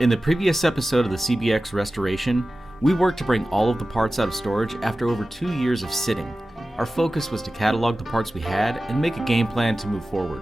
In the previous episode of the CBX restoration, we worked to bring all of the parts out of storage after over 2 years of sitting. Our focus was to catalog the parts we had and make a game plan to move forward.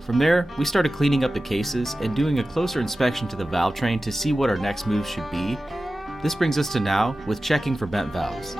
From there, we started cleaning up the cases and doing a closer inspection to the valve train to see what our next move should be. This brings us to now, with checking for bent valves.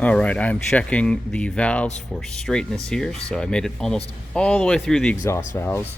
Alright, I'm checking the valves for straightness here, so I made it almost all the way through the exhaust valves,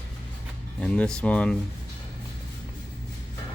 and this one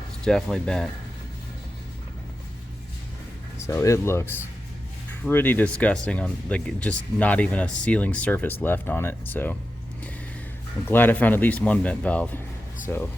is definitely bent. So it looks pretty disgusting on, like, just not even a sealing surface left on it. So I'm glad I found at least one bent valve, so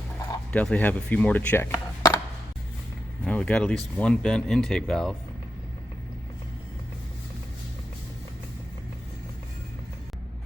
definitely have a few more to check. Well, we got at least one bent intake valve.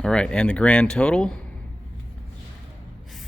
All right, and the grand total,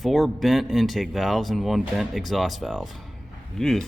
4 bent intake valves and 1 bent exhaust valve. Ew.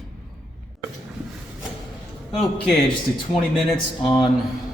Okay, just did 20 minutes on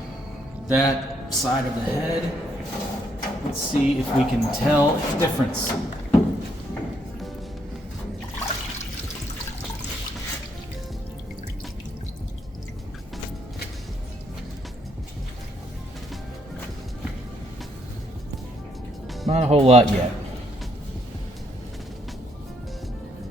that side of the head. Let's see if we can tell the difference. Not a whole lot yet.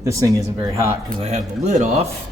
This thing isn't very hot because I have the lid off.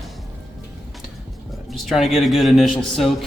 But I'm just trying to get a good initial soak.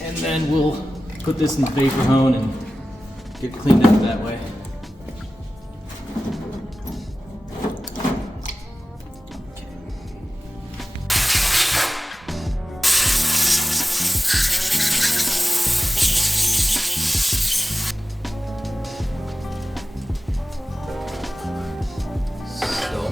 And then we'll put this in the vapor hone and get it cleaned up that way.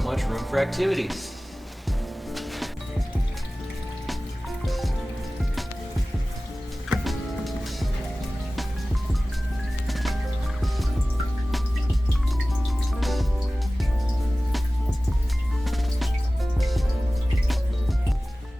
Much room for activities.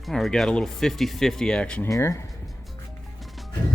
All right, we got a little 50-50 action here. So you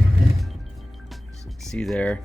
can see there,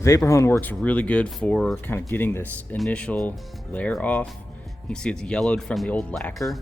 vapor hone works really good for kind of getting this initial layer off. You can see it's yellowed from the old lacquer.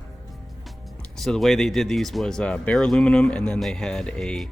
So the way they did these was bare aluminum, and then they had a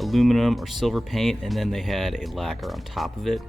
aluminum or silver paint, and then they had a lacquer on top of it.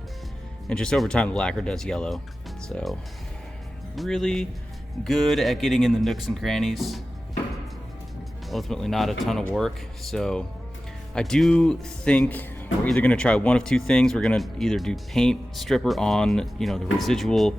And just over time, the lacquer does yellow. So really good at getting in the nooks and crannies. Ultimately not a ton of work. So I do think we're either gonna try one of two things. We're gonna either do paint stripper on, the residual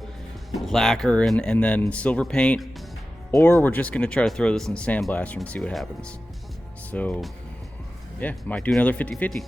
lacquer and then silver paint, or we're just going to try to throw this in the sandblaster and see what happens. So yeah, might do another 50-50.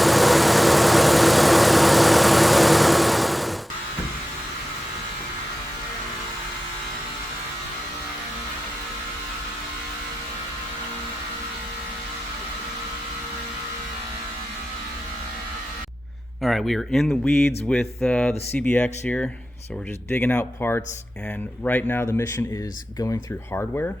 All right, we are in the weeds with the CBX here. So we're just digging out parts, and right now the mission is going through hardware.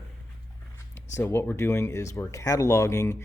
So what we're doing is we're cataloging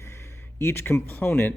each component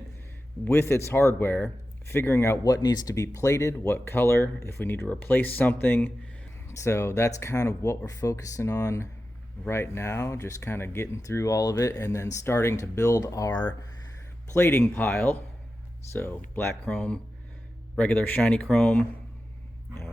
with its hardware, figuring out what needs to be plated, what color, if we need to replace something. So that's kind of what we're focusing on right now, just kind of getting through all of it and then starting to build our plating pile. So black chrome, regular shiny chrome,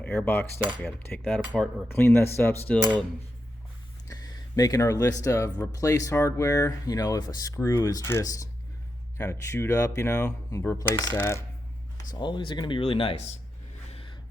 airbox stuff. We got to take that apart or clean this up still, and making our list of replace hardware. If a screw is just kind of chewed up, we'll replace that. So all these are going to be really nice.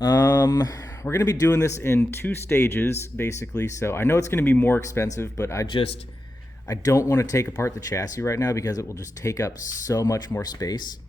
We're going to be doing this in 2 stages basically. So I know it's going to be more expensive, but I don't want to take apart the chassis right now because it will just take up so much more space.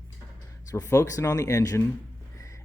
So we're focusing on the engine,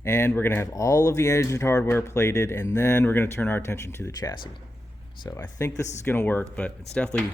and we're going to have all of the engine hardware plated, and then we're going to turn our attention to the chassis. So I think this is going to work, but it's definitely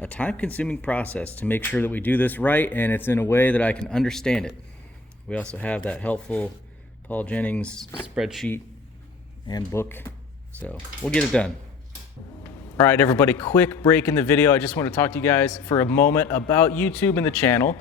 a time-consuming process to make sure that we do this right and it's in a way that I can understand it. We also have that helpful Paul Jennings spreadsheet and book, so we'll get it done. All right, everybody, quick break in the video. I just want to talk to you guys for a moment about YouTube and the channel.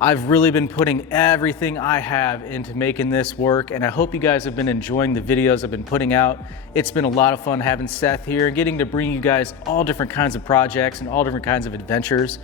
I've really been putting everything I have into making this work, and I hope you guys have been enjoying the videos I've been putting out. It's been a lot of fun having Seth here and getting to bring you guys all different kinds of projects and all different kinds of adventures.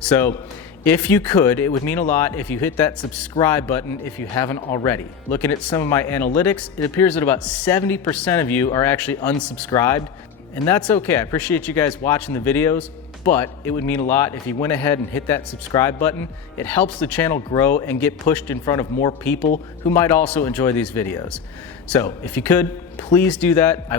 So if you could, it would mean a lot if you hit that subscribe button if you haven't already. Looking at some of my analytics, it appears that about 70% of you are actually unsubscribed, and that's okay. I appreciate you guys watching the videos, but it would mean a lot if you went ahead and hit that subscribe button. It helps the channel grow and get pushed in front of more people who might also enjoy these videos. So if you could, please do that. I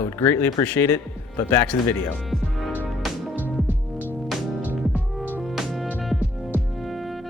would greatly appreciate it, but back to the video.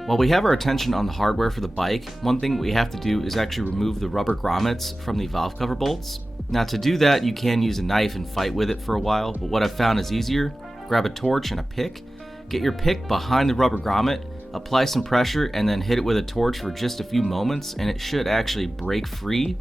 While we have our attention on the hardware for the bike, one thing we have to do is actually remove the rubber grommets from the valve cover bolts. Now to do that, you can use a knife and fight with it for a while, but what I've found is easier. Grab a torch and a pick, get your pick behind the rubber grommet, apply some pressure, and then hit it with a torch for just a few moments, and it should actually break free,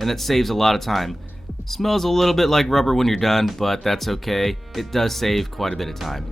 and that saves a lot of time. Smells a little bit like rubber when you're done, but that's okay. It does save quite a bit of time.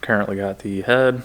Currently got the head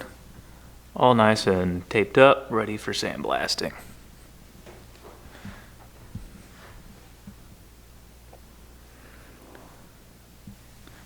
all nice and taped up, ready for sandblasting.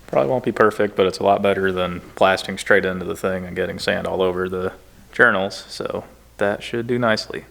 Probably won't be perfect, but it's a lot better than blasting straight into the thing and getting sand all over the journals, so that should do nicely.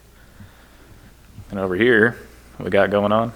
And over here, what we got going on?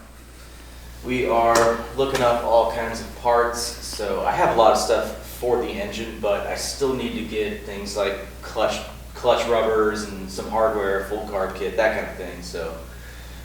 We are looking up all kinds of parts. So I have a lot of stuff for the engine, but I still need to get things like clutch rubbers and some hardware, full carb kit, that kind of thing. So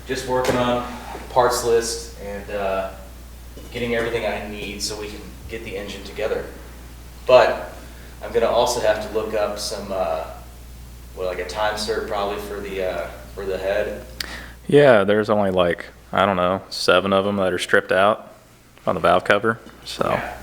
just working on parts list and getting everything I need so we can get the engine together. But I'm gonna also have to look up some like a time-sert probably for the head. Yeah, there's only like, I don't know, 7 of them that are stripped out on the valve cover. So yeah.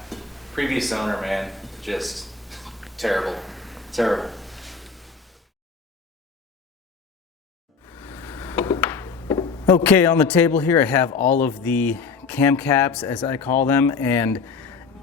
Previous owner, man, just terrible. Okay, on the table here I have all of the cam caps, as I call them, and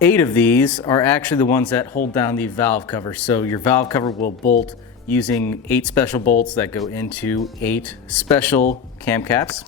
8 of these are actually the ones that hold down the valve cover. So your valve cover will bolt using 8 special bolts that go into 8 special cam caps.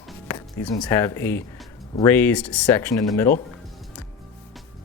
These ones have a raised section in the middle.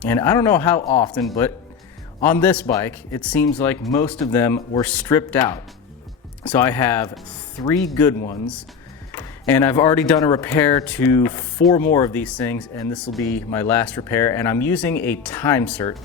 And I don't know how often, but on this bike, it seems like most of them were stripped out. So I have 3 good ones, and I've already done a repair to 4 more of these things, and this will be my last repair, and I'm using a time-sert.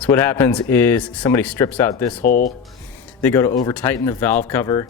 So what happens is somebody strips out this hole, they go to over-tighten the valve cover,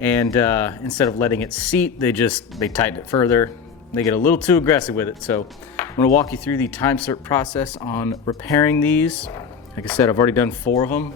and instead of letting it seat, they tighten it further. They get a little too aggressive with it. So I'm gonna walk you through the time-sert process on repairing these. Like I said, I've already done 4 of them.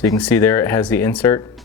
So you can see there it has the insert.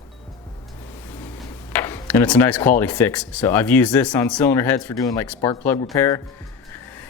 And it's a nice quality fix. So I've used this on cylinder heads for doing like spark plug repair.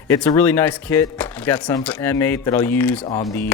It's a really nice kit. I've got some for M8 that I'll use on the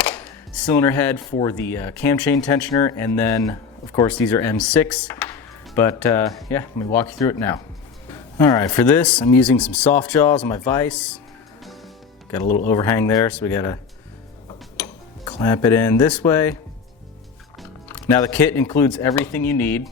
cylinder head for the cam chain tensioner. And then of course these are M6, but yeah, let me walk you through it now. All right, for this, I'm using some soft jaws on my vise. Got a little overhang there, so we gotta clamp it in this way. Now the kit includes everything you need.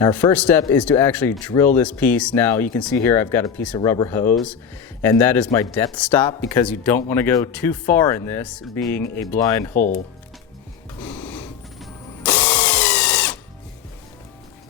Now our first step is to actually drill this piece. Now you can see here I've got a piece of rubber hose, and that is my depth stop because you don't want to go too far in this being a blind hole.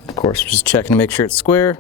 Of course, just checking to make sure it's square.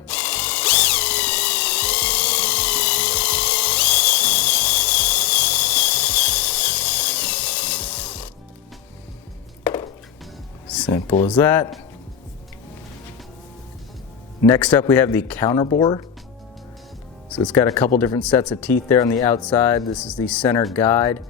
Simple as that. Next up we have the counter bore. So it's got a couple different sets of teeth there on the outside. This is the center guide.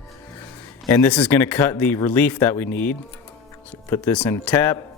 And this is going to cut the relief that we need. So put this in a tap.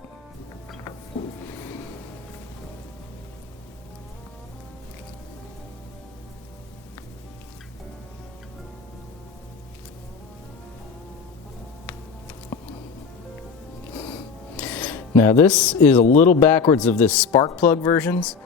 Now this is a little backwards of this spark plug versions,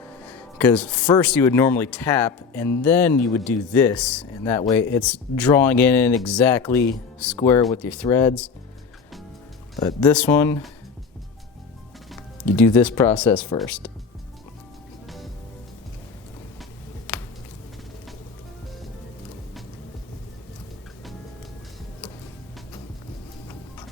because first you would normally tap and then you would do this, and that way it's drawing in exactly square with your threads. But this one, you do this process first.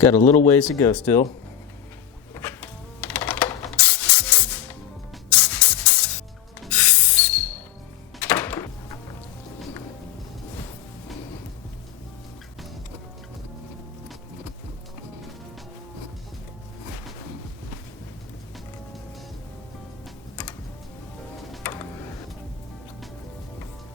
Got a little ways to go still.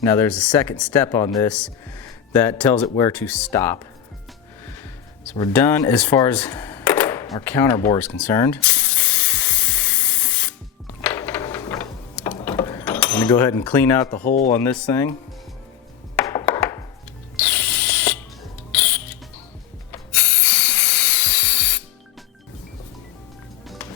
Now there's a second step on this that tells it where to stop. So we're done as far as our counter bore is concerned. I'm gonna go ahead and clean out the hole on this thing.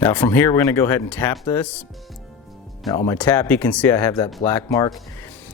Now from here, we're gonna go ahead and tap this. Now on my tap, you can see I have that black mark,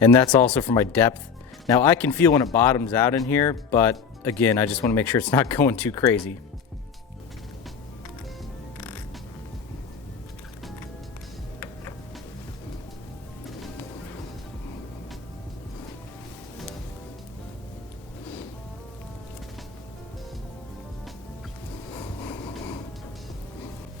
and that's also for my depth. Now I can feel when it bottoms out in here, but again, I just want to make sure it's not going too crazy.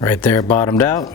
Right there, bottomed out.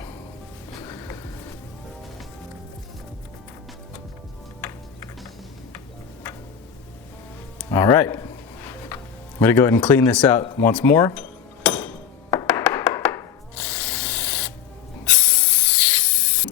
All right, I'm gonna go ahead and clean this out once more.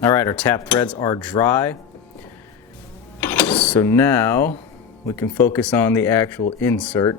All right, our tap threads are dry. So now we can focus on the actual insert.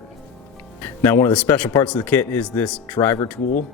Now, one of the special parts of the kit is this driver tool.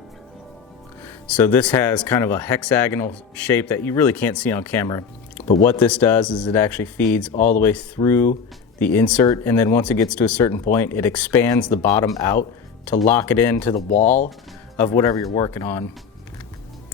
So this has kind of a hexagonal shape that you really can't see on camera. But what this does is it actually feeds all the way through the insert, and then once it gets to a certain point, it expands the bottom out to lock it into the wall of whatever you're working on.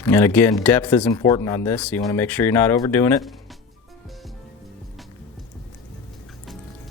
And again, depth is important on this, so you want to make sure you're not overdoing it.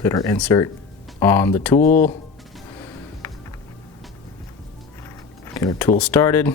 Put our insert on the tool. Get our tool started.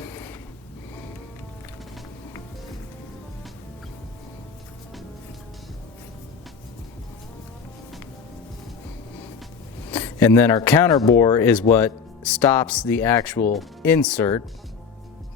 And then our counter bore is what stops the actual insert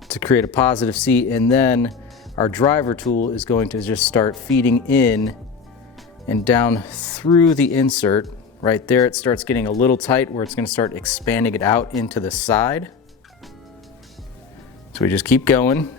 to create a positive seat, and then our driver tool is going to just start feeding in and down through the insert. Right there it starts getting a little tight where it's going to start expanding it out into the side. So we just keep going.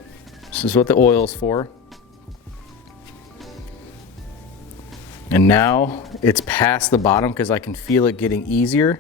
This is what the oil's for. And now it's past the bottom because I can feel it getting easier.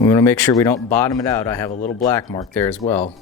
We want to make sure we don't bottom it out. I have a little black mark there as well.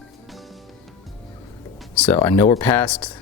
So I know we're past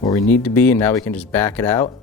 where we need to be, and now we can just back it out.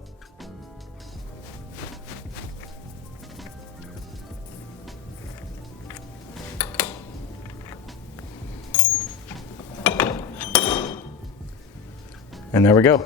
And there we go.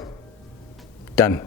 Done.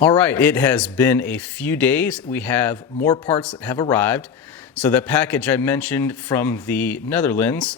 All right, it has been a few days. We have more parts that have arrived. So the package I mentioned from the Netherlands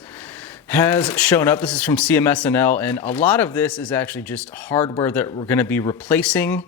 has shown up. This is from CMSNL, and a lot of this is actually just hardware that we're gonna be replacing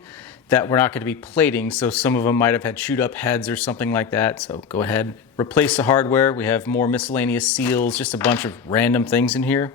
that we're not gonna be plating. So some of them might have had shoot up heads or something like that. So go ahead, replace the hardware. We have more miscellaneous seals, just a bunch of random things in here.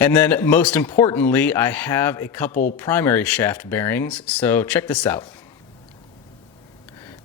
And then most importantly, I have a couple primary shaft bearings. So check this out.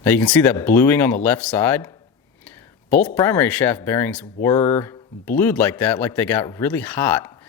Now you can see that bluing on the left side. Both primary shaft bearings were blued like that, like they got really hot.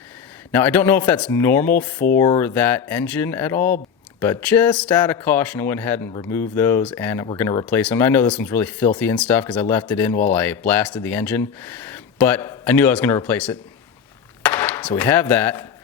Now I don't know if that's normal for that engine at all, but just out of caution I went ahead and removed those, and we're gonna replace them. I know this one's really filthy and stuff because I left it in while I blasted the engine, but I knew I was gonna replace it. So we have that,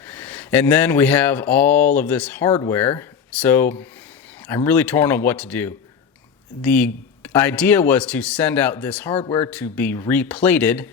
and then we have all of this hardware. So I'm really torn on what to do. The idea was to send out this hardware to be replated,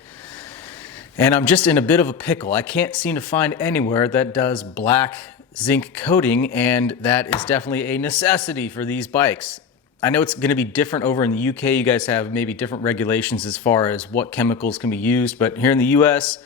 and I'm just in a bit of a pickle. I can't seem to find anywhere that does black zinc coating, and that is definitely a necessity for these bikes. I know it's gonna be different over in the UK. You guys have maybe different regulations as far as what chemicals can be used, but here in the US,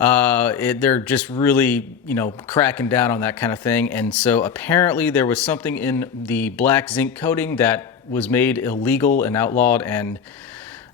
they're just really, cracking down on that kind of thing. And so apparently there was something in the black zinc coating that was made illegal and outlawed, and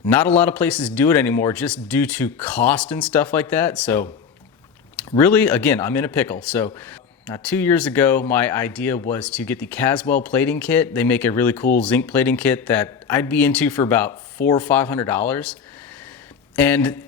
not a lot of places do it anymore just due to cost and stuff like that. So really, again, I'm in a pickle. So now 2 years ago, my idea was to get the Caswell plating kit. They make a really cool zinc plating kit that I'd be into for about $400 or $500. And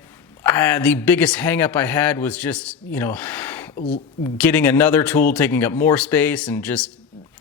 the biggest hang up I had was just, getting another tool, taking up more space, and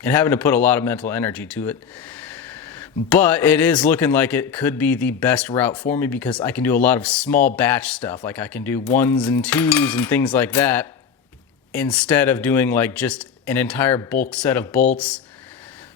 having to put a lot of mental energy to it. But it is looking like it could be the best route for me because I can do a lot of small batch stuff. Like I can do 1s and 2s and things like that instead of doing like just an entire bulk set of bolts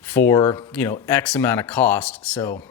for, X amount of cost. So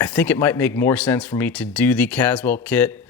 I think it might make more sense for me to do the Caswell kit,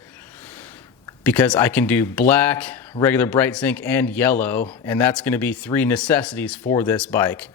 because I can do black, regular bright zinc, and yellow, and that's gonna be 3 necessities for this bike.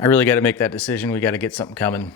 I really gotta make that decision. We gotta get something coming.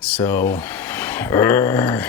So, I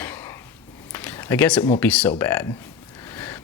guess it won't be so bad.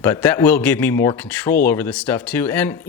But that will give me more control over this stuff too. And,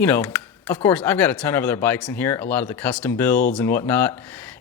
of course, I've got a ton of other bikes in here, a lot of the custom builds and whatnot.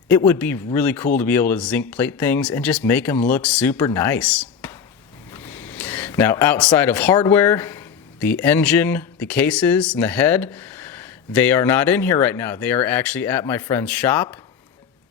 It would be really cool to be able to zinc plate things and just make them look super nice. Now, outside of hardware, the engine, the cases, and the head, they are not in here right now. They are actually at my friend's shop.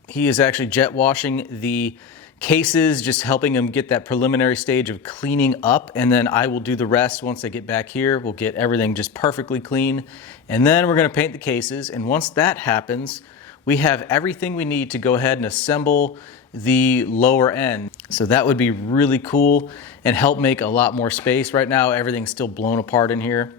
He is actually jet washing the cases, just helping him get that preliminary stage of cleaning up, and then I will do the rest once I get back here. We'll get everything just perfectly clean, and then we're gonna paint the cases, and once that happens, we have everything we need to go ahead and assemble the lower end. So that would be really cool and help make a lot more space. Right now, everything's still blown apart in here.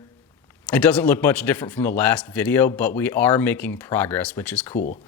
It doesn't look much different from the last video, but we are making progress, which is cool.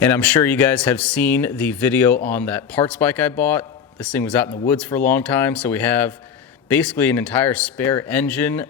And I'm sure you guys have seen the video on that parts bike I bought. This thing was out in the woods for a long time, so we have basically an entire spare engine.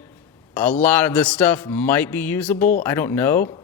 A lot of this stuff might be usable, I don't know.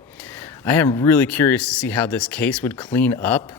I am really curious to see how this case would clean up.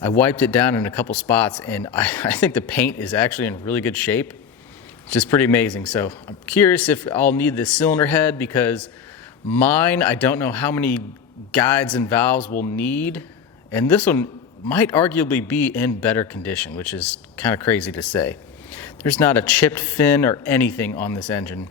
I wiped it down in a couple spots, and I think the paint is actually in really good shape. It's just pretty amazing. So I'm curious if I'll need this cylinder head, because mine, I don't know how many guides and valves we'll need. And this one might arguably be in better condition, which is kind of crazy to say. There's not a chipped fin or anything on this engine.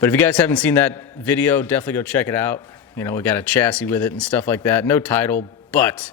But if you guys haven't seen that video, definitely go check it out. We got a chassis with it and stuff like that. No title, but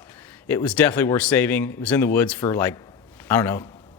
it was definitely worth saving. It was in the woods for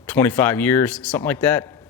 25 years, something like that.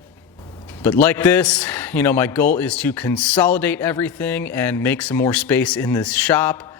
But like this, you know, my goal is to consolidate everything and make some more space in this shop.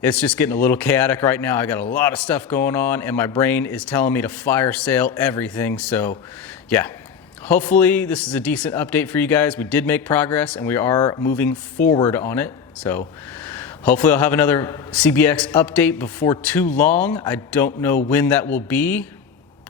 It's just getting a little chaotic right now. I got a lot of stuff going on and my brain is telling me to fire sale everything. So yeah, hopefully this is a decent update for you guys. We did make progress and we are moving forward on it. So hopefully I'll have another CBX update before too long. I don't know when that will be.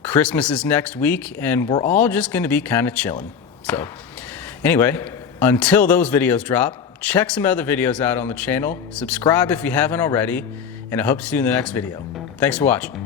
Christmas is next week and we're all just gonna be kind of chilling. So anyway, until those videos drop, check some other videos out on the channel, subscribe if you haven't already, and I hope to see you in the next video. Thanks for watching.